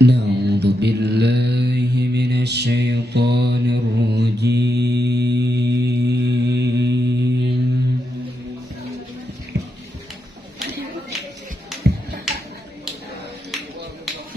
نعوذ بالله من الشيطان الرجيم.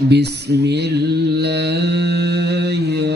بسم الله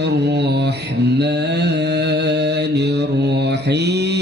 الرحمن الرحيم.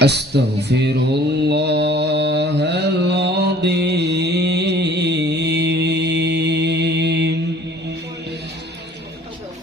أستغفر الله العظيم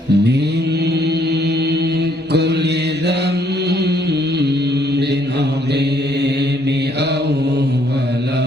من كل ذنب عظيم أولا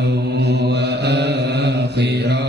وآخرا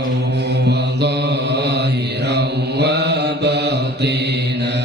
وظاهرا وباطنا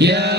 يا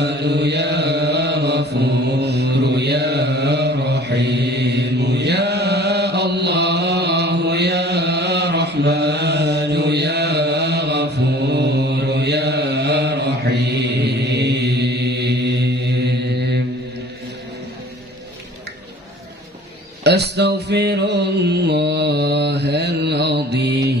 أستغفر الله العظيم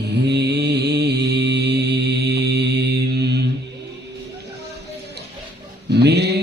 من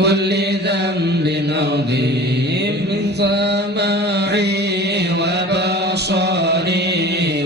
كل ذنب عظيم من سماعي وبصري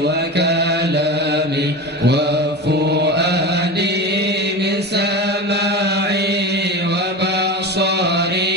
وكلامي وفؤادي من سماعي وبصري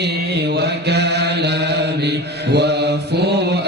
وكلامي وفؤادي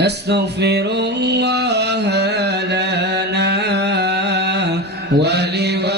نستغفر الله لنا ولوالدينا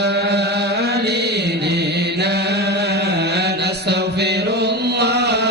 نستغفر الله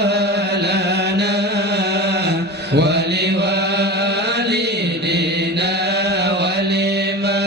لنا ولوالدينا ولمشايخنا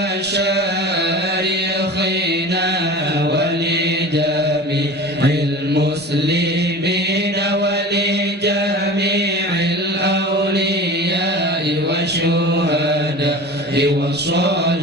ولجميع المسلمين ولجميع الأولياء والشهداء والصالحين.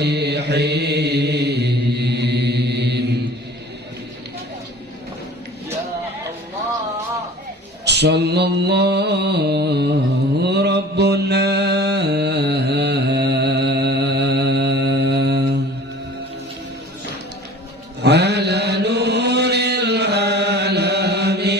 صلى الله ربنا على نور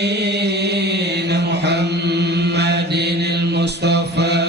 العالمين محمد المصطفى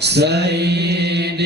سيد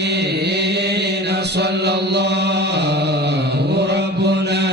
المرسلين. صلى الله ربنا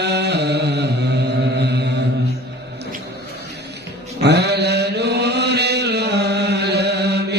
على نور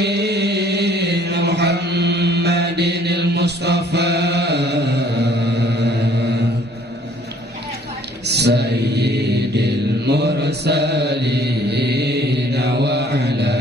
العالمين محمد المصطفى سيد المرسلين وعلى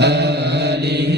آله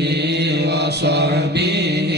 وصحبه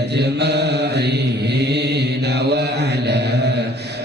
أجمعين وعلى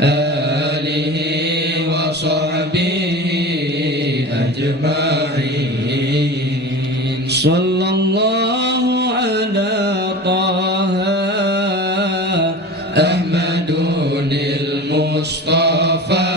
آله وصحبه أجمعين. صلى الله على طه أحمد المصطفى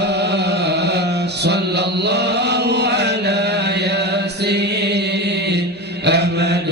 صلى الله على ياسين أحمد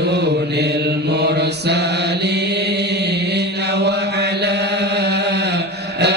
المرسلين وعلى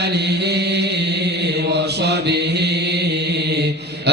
آله وصحبه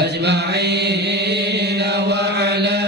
أجمعين وعلى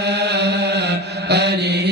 آله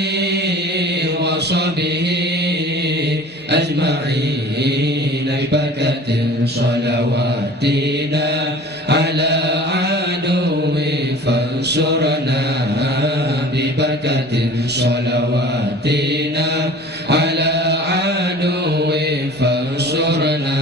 وصحبه أجمعين. بكت صلواتنا على عدو فانصرنا ببركة صلواتنا على عدو فانصرنا.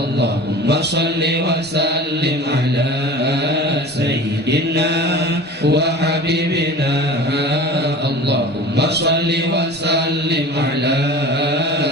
اللهم صل وسلم على سيدنا وحبيبنا. اللهم صل وسلم على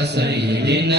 سيدنا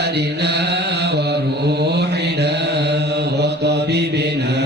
جسدنا وروحنا وطبيبنا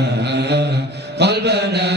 قلبنا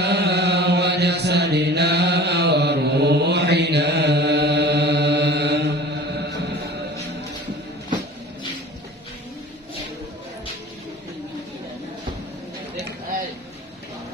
وجسدنا وروحنا.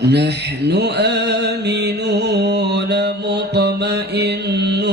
نحن آمنون مطمئنون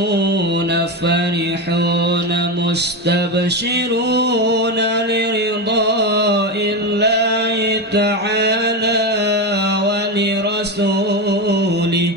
فرحون مستبشرون لرضاء الله تعالى ولرسوله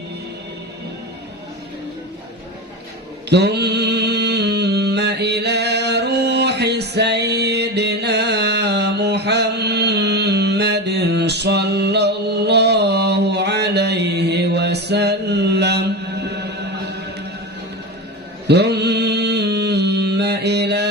ثم إلى روح سيدنا محمد صلى الله عليه وسلم ثم إلى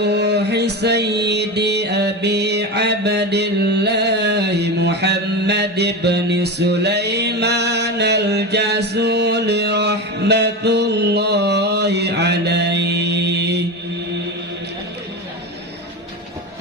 روح سيد أبي عبد الله محمد بن سليمان الجسول رحمة الله عليه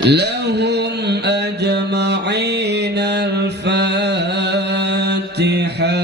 لهم أجمعين. الفاتحة.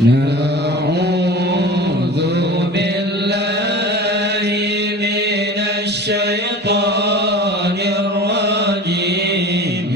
نعوذ بالله من الشيطان الرجيم.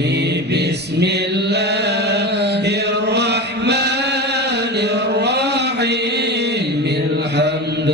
بسم الله الرحمن الرحيم. الحمد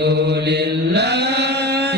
لله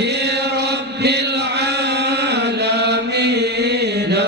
رب العالمين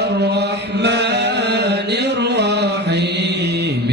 الرحمن الرحيم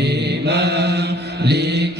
مالك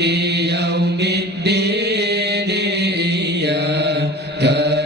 يوم الدين. إياك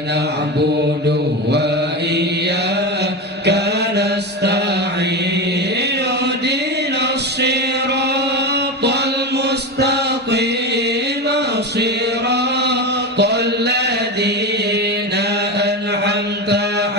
نعبد وإياك نستعين. اهدنا الصراط المستقيم صراط الذين أنعمت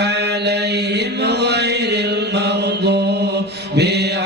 عليهم غير المغضوب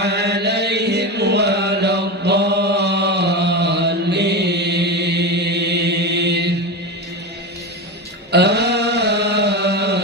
عليهم ولا الضالين.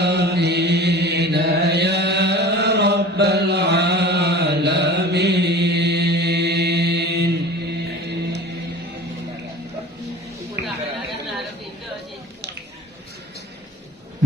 آمين يا رب العالمين.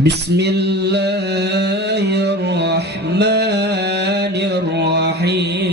بسم الله الرحمن الرحيم.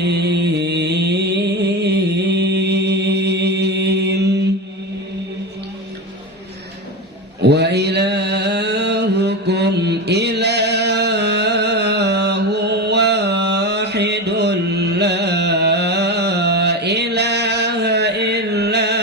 وإلهكم إله واحد لا إله إلا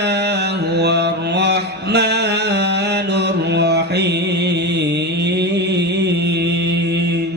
هو الرحمن الرحيم.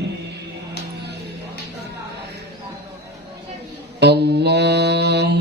الله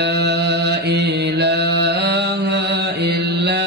لا إله إلا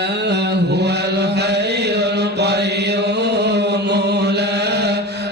هو الحي القيوم لا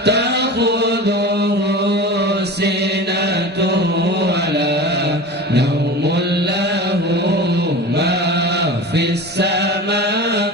تأخذه سنة ولا نوم له ما في السماوات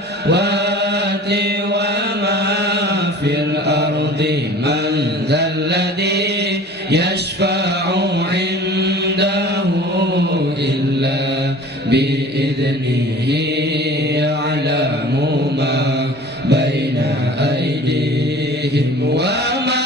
وما في الأرض. من ذا الذي يشفع عنده إلا بإذنه. يعلم ما بين أيديهم وما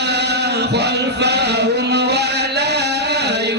خلفهم ولا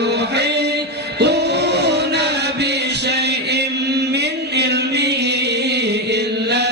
يحيطون بشيء من علمه إلا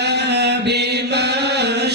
بما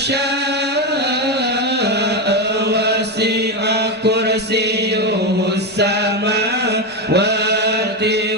شاء. وسع كرسيه السماوات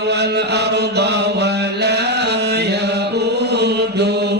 والأرض ولا يؤوده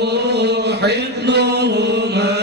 حفظهما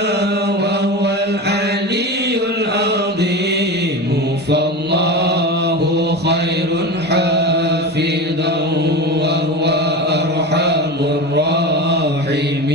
وهو العلي العظيم. فالله خير حافظا وهو أرحم الراحمين.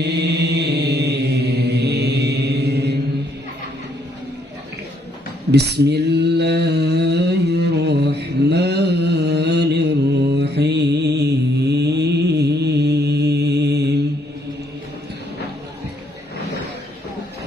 بسم الله الرحمن الرحيم.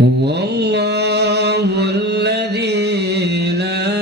هو الله الذي لا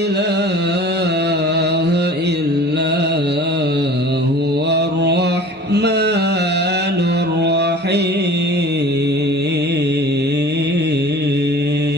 إله إلا هو الرحمن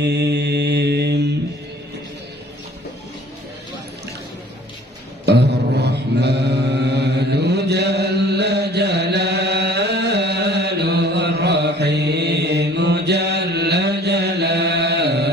الرحيم الرحمن جل جلاله الرحيم جل جلاله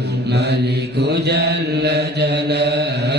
الملك جل جلاله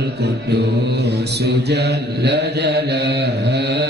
القدوس جل جلاله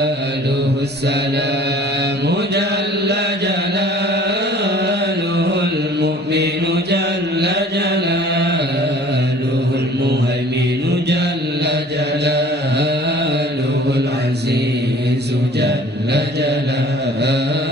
السلام جل جلاله المؤمن جل جلاله المهيمن جل جلاله العزيز جل جلاله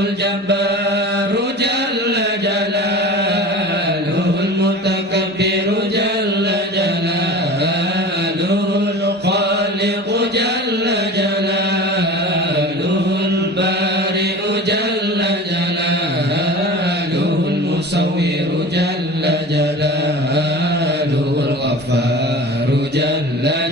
الجبار جل جلاله المتكبر جل جلاله الخالق جل جلاله البارئ جل جلاله المصور جل جلاله الغفار جل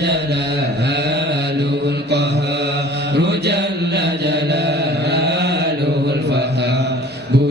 جلاله القهار جل جلاله الفهاب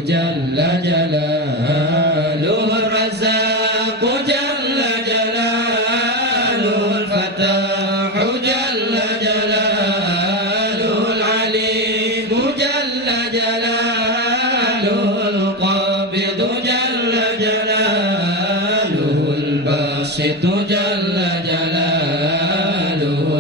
جل جلاله الرزاق جل جلاله الفتاح جل جلاله العليم جل جلاله القابض جل جلاله الباسط جل جلاله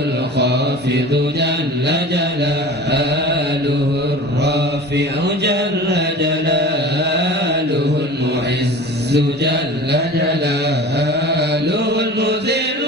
الخافض جل جلاله الرافع جل جلاله المعز جل جلاله المذل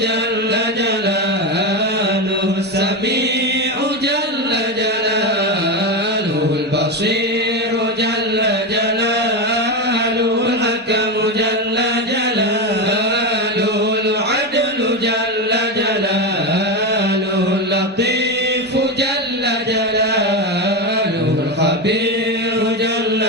جل جلاله السميع جل جلاله البصير جل جلاله الحكم جل جلاله العدل جل جلاله اللطيف جل جلاله الخبير جل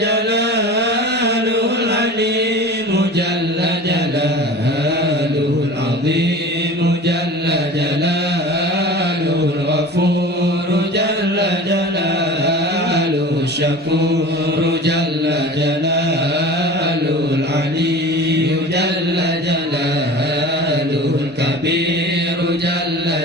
جلاله العليم جل جلاله العظيم جل جلاله الغفور جل جلاله الشكور جل جلاله العلي جل جلاله الكبير جل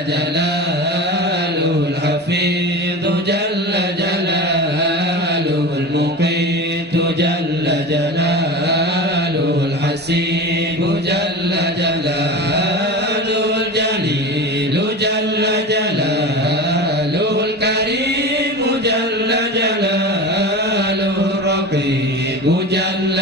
جلاله الحفيظ جل جلاله المقيت جل جلاله الحسيب جل جلاله الجليل جل جلاله الكريم جل جلاله الرقيب جل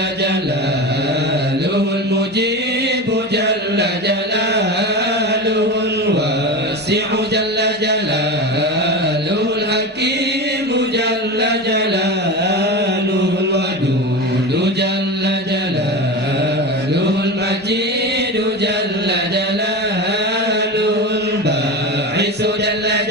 جلاله المجيب جل جلاله الواسع جل جلاله الحكيم جل جلاله الودود جل جلاله المجيد جل جلاله الباعث جل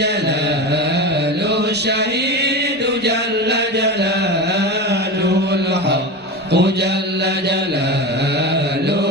جلاله الشهيد جل جلاله الحق جل جلاله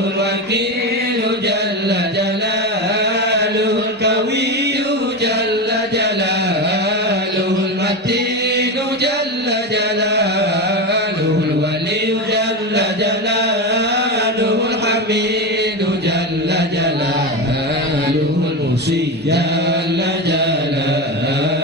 الوكيل جل جلاله القوي جل جلاله المتين جل جلاله الولي جل جلاله الحميد جل جلاله المحصي جل جلاله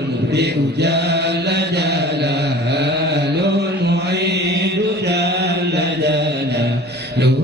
المبدئ جل جلاله المعيد جل جلاله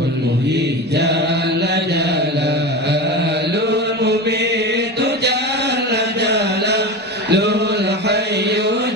المحيي جل جلاله المميت جل جلاله الحي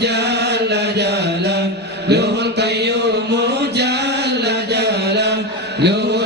جل جلاله القيوم جل جلاله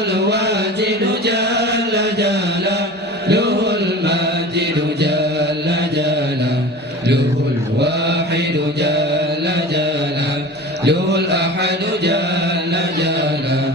الواجد جل جلاله الماجد جل جلاله الواحد جل جلاله الأحد جل جلاله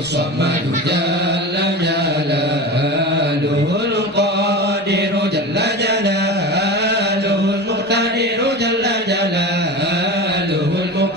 الصمد جل جلاله القادر جل جلاله المقتدر جل جلاله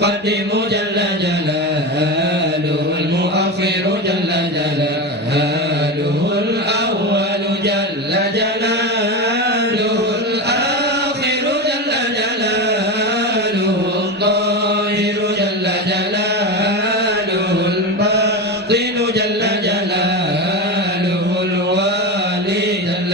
المقدم جل جلاله المؤخر جل جلاله الأول جل جلاله الآخر جل جلاله الظاهر جل جلاله الباطن جل جلاله الوالي جل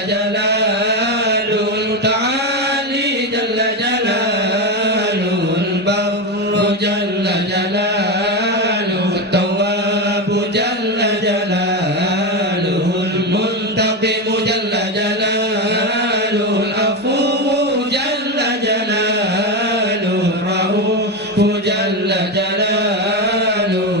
جلاله المتعالي جل جلاله البر جل جلاله التواب جل جلاله المنتقم جل جلاله العفو جل جلاله الرؤوف جل جلاله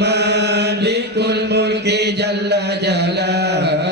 مالك الملك جل جلاله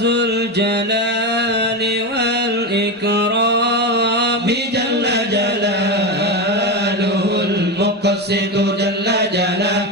ذو الجلال والإكرام جل جلاله المقسط جل جلاله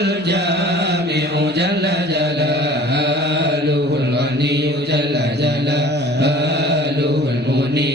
الجامع جل جلاله الغني جل جلاله المغني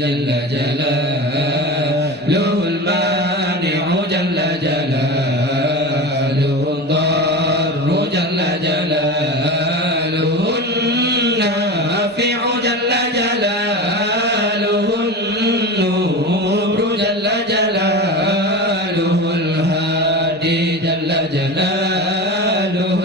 جل جلاله المانع جل جلاله الضار جل جلاله النافع جل جلاله النور جل جلاله الهادي جل جلاله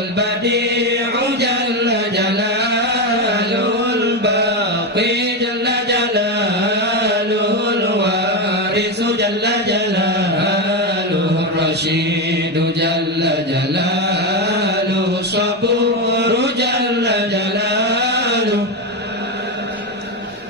البديع جل جلاله الباقي جل جلاله الوارث جل جلاله الرشيد جل جلاله الصبور جل جلاله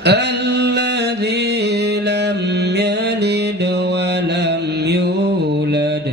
الذي لم يلد ولم يولد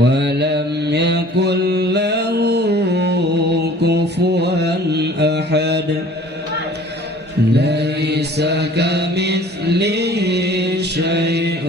ولم يكن له كفوا أحد ليس كمثله شيء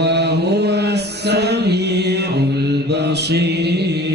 وهو السميع البصير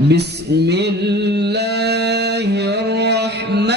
بسم الله الرحمن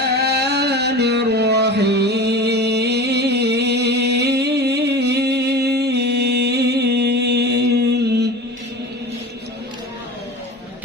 الرحيم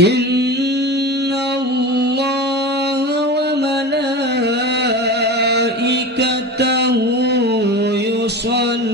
إن الله وملائكته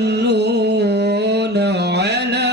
يصلون على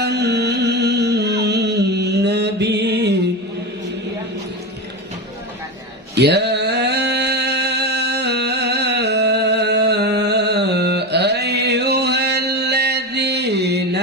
النبي يا أيها الذين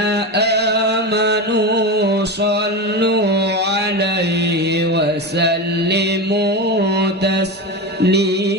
آمنوا صلوا عليه وسلموا تسليما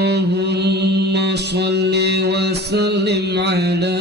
اللهم صل وسلم على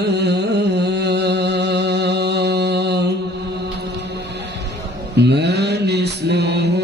من اسمه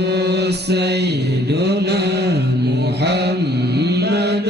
سيدنا محمد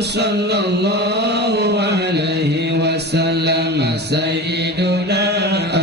صلى الله عليه وسلم سيدنا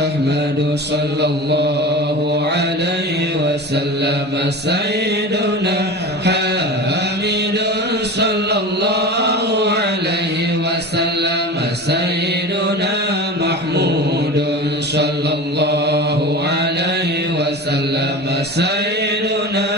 أحمد صلى الله عليه وسلم سيدنا حامد صلى الله عليه وسلم سيدنا محمود صلى الله عليه وسلم سيدنا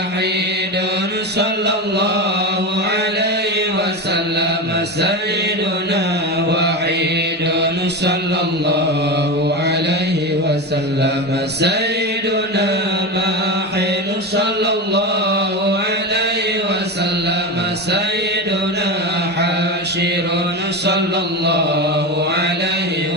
أحيد صلى الله عليه وسلم سيدنا وحيد صلى الله عليه وسلم سيدنا ماحل صلى الله عليه وسلم سيدنا حاشر صلى الله عليه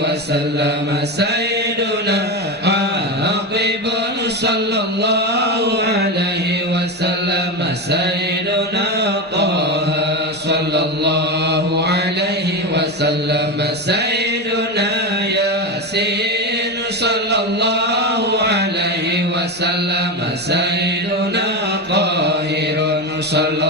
وسلم سيدنا عاقب صلى الله عليه وسلم سيدنا طه صلى الله عليه وسلم سيدنا ياسين صلى الله عليه وسلم سيدنا طاهر صلى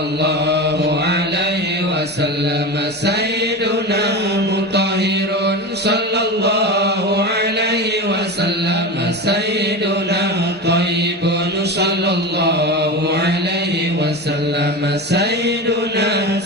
الله عليه وسلم سيدنا مطهر صلى الله عليه وسلم سيدنا طيب صلى الله عليه وسلم سيدنا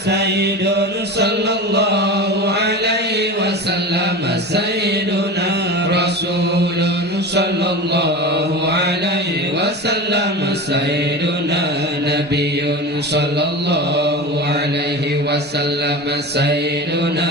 صلى الله عليه وسلم سيدنا رسول صلى الله عليه وسلم سيدنا نبي صلى الله عليه وسلم سيدنا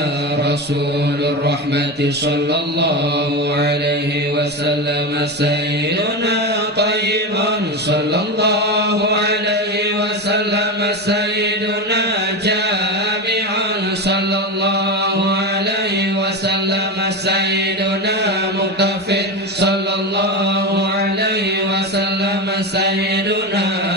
رسول الرحمة صلى الله عليه وسلم سيدنا طيب صلى الله عليه وسلم سيدنا جامع صلى الله عليه وسلم سيدنا مقتفل صلى الله عليه وسلم سيدنا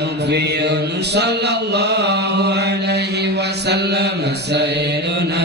مغفي صلى الله عليه وسلم سيدنا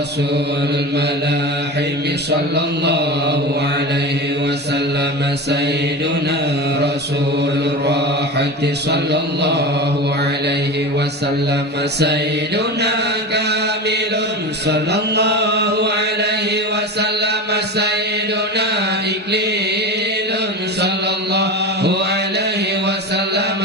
رسول الملاحم صلى الله عليه وسلم سيدنا رسول الراحة صلى الله عليه وسلم سيدنا كامل صلى الله عليه وسلم سيدنا إكليل صلى الله عليه وسلم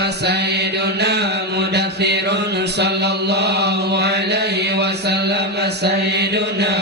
سيدنا مدثر صلى الله عليه وسلم سيدنا